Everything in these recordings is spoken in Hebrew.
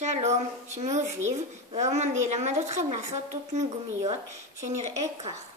שלום, שמי הוא זיו, והיום אני אלמד אתכם לעשות תות מגומיות שנראה כך.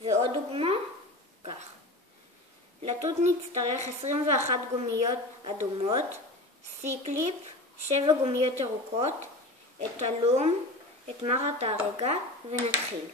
ועוד דוגמה, כך. לתות נצטרך 21 גומיות אדומות, סי-קליפ, 7 גומיות ירוקות, את הלום, את מערכת ההרגה, ונתחיל.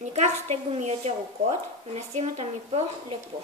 ניקח 2 גומיות ירוקות ונשים אותן מפה לפה.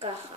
ככה.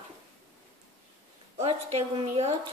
עוד 2 גומיות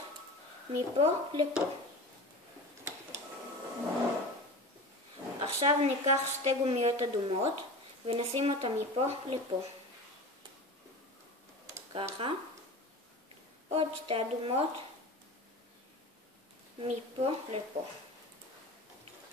מפה לפה. עכשיו ניקח 2 גומיות אדומות ונשים אותן מפה לפה. ככה. עוד 2 אדומות מפה לפה.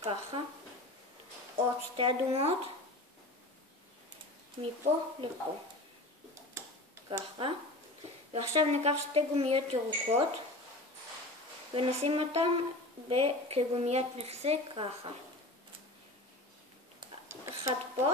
ככה. עוד 2 אדומות מפה לפה. ככה. ועכשיו ניקח 2 גומיות ירוקות ונשים אותן כגומיית מכסה ככה. אחד פה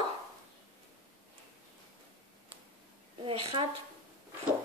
ואחד פה.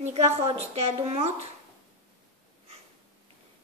ניקח עוד 2 אדומות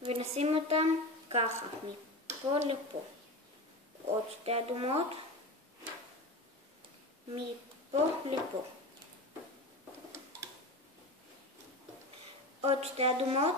ונשים אותן ככה, מפה לפה. עוד 2 אדומות מפה לפה. עוד 2 אדומות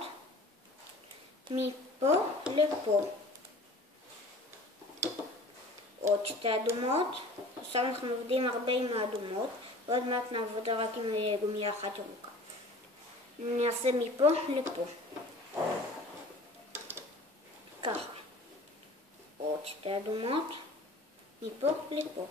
מפה לפה. עוד 2 אדומות. עכשיו אנחנו עובדים הרבה עם האדומות, ועוד מעט נעבוד רק עם גומייה אחת ירוקה. נעשה מפה לפה. ככה. עוד 2 אדומות מפה לפה.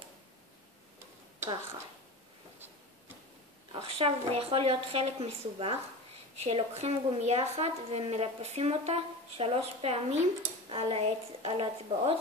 ככה. עכשיו זה יכול להיות חלק מסובך, שלוקחים גומייה אחת ומלפפים אותה 3 פעמים על האצבעות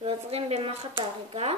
ועוזרים במערכת ההרגה.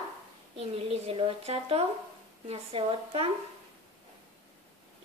הנה, לי זה לא יצא טוב. נעשה עוד פעם.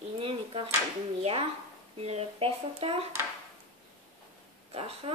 הנה, ניקח את הגומייה, נלפף אותה ככה,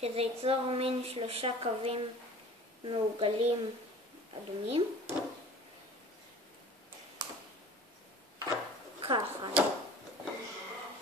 שזה ייצור מין 3 קווים מעוגלים אדומים. ככה.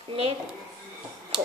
לפה.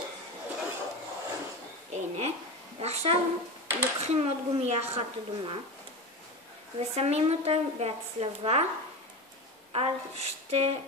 הנה. ועכשיו לוקחים עוד גומייה אחת אדומה ושמים אותה בהצלבה על 2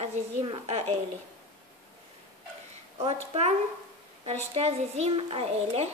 הזיזים האלה. עוד פעם על 2 הזיזים האלה,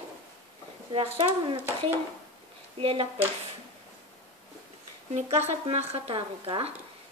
ועכשיו נתחיל ללפף. ניקח את מערכת ההרגה,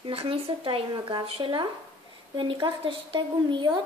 נכניס אותה עם הגב שלה, וניקח את 2 גומיות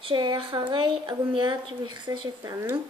שאחרי הגומיות מכסה ששמנו.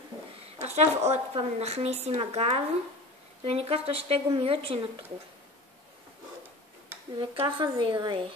עכשיו עוד פעם נכניס עם הגב, וניקח את 2 גומיות שנותרו. וככה זה ייראה.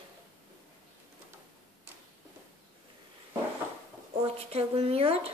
עוד 2 גומיות.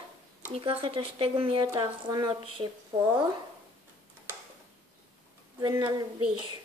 ניקח את 2 גומיות האחרונות שפה, ונלביש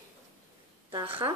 ככה.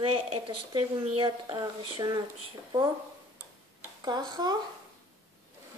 ואת 2 גומיות הראשונות שפה, ככה.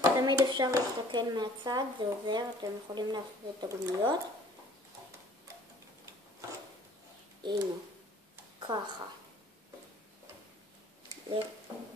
תמיד אפשר להסתכל מהצד, זה עוזר, אתם יכולים להחזיר את הגומיות. הנה, ככה.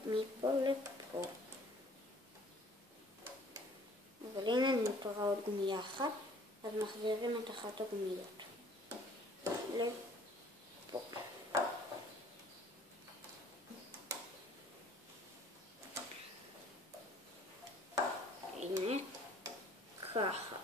מפה לפה. אבל הנה נותרה עוד גומייה אחת, אז מחזירים את אחת הגומיות. לפה. הנה, ככה.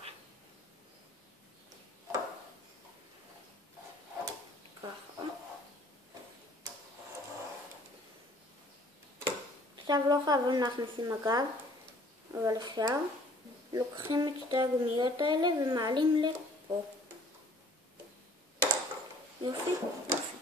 ככה. עכשיו לא חייבים להכניס עם הגב, אבל אפשר. לוקחים את 2 הגומיות האלה ומעלים לפה. יופי, יופי.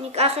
ניקח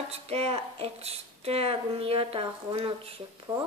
את 2 הגומיות האחרונות שפה,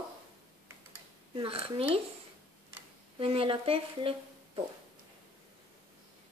נכניס ונלפף לפה.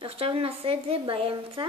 עכשיו נעשה את זה באמצע,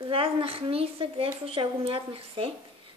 ואז נכניס את זה איפה שהגומיית מכסה.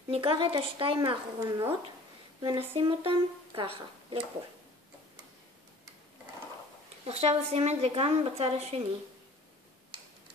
ניקח את 2 האחרונות ונשים אותן ככה, לפה. עכשיו עושים את זה גם בצד השני.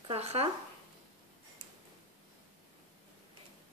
ככה.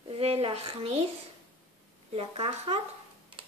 ולהכניס, לקחת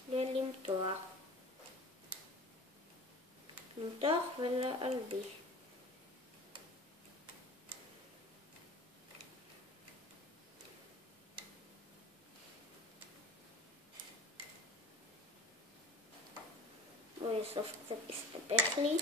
ולמתוח. למתוח ולהלביש. אוי, סוף קצת הסתבך לי.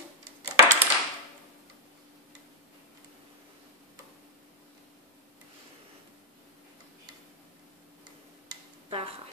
ככה.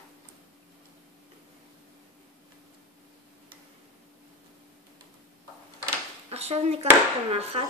עכשיו ניקח את המחט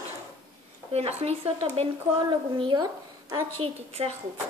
ונכניס אותה בין כל הגומיות עד שהיא תצא החוצה.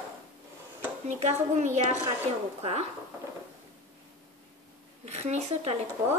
ניקח גומייה אחת ירוקה, נכניס אותה לפה,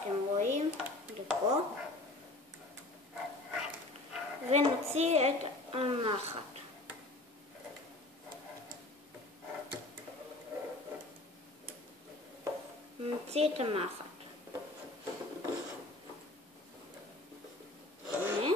אתם רואים, לפה, ונוציא את המחט. נוציא את המחט. הנה.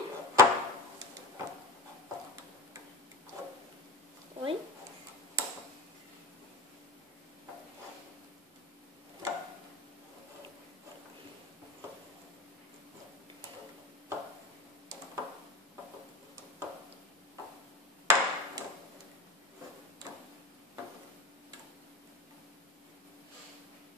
רואים?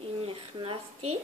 הנה הכנסתי.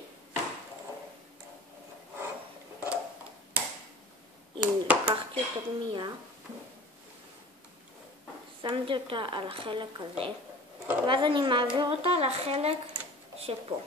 הנה לקחתי את הגומייה, שמתי אותה על החלק הזה, ואז אני מעביר אותה לחלק שפה.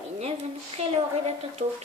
הנה, ונתחיל להוריד את התות.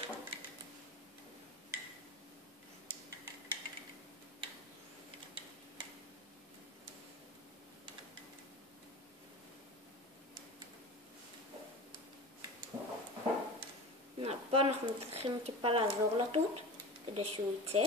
פה אנחנו צריכים טיפה לעזור לתות כדי שהוא יצא,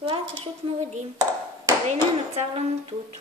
ואז פשוט מורידים, והנה נוצר לנו תות.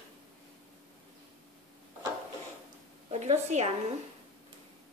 עוד לא סיימנו,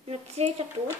נוציא את התות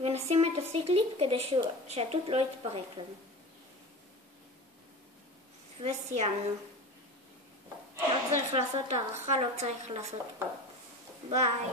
ונשים את הסיקליפ כדי שהתות לא יתפרק לנו. וסיימנו. לא צריך לעשות הערכה, לא צריך לעשות פה. ביי.